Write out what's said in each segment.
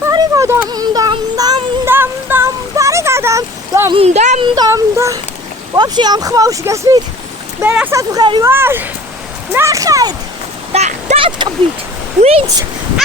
Pariga dam dam dam dam dam. Pariga dam dam dam dam dam. Вообще am ხმაუში გასვით. მე რასაც ვღერი ვარ. ნახეთ. და დათქვით. ვინც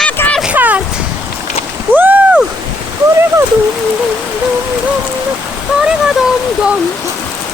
აკარ ხართ. Pariga dam dam dam dam. Pariga dam dam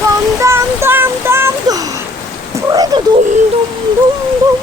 dam dam dam dam dam. Pariga dam dam dam dam.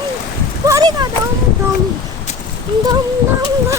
Pariga dam dam dam dam dam.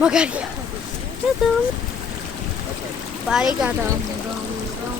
Magaria. Pariga dam dam dam.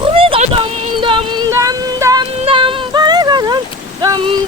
Pariga dam dam dam dam dam. Pariga dam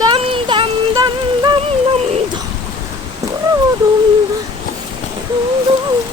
dam dam dam dam dam dam.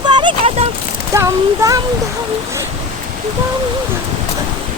Pariga dam dam dam dam dam.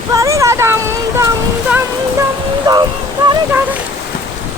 Pariga dam dam dam dam dam. Pariga dam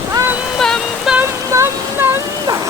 bam bam bam bam bam bam.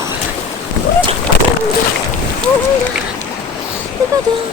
Pariga dam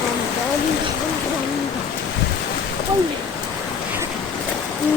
dam dam dam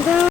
dam.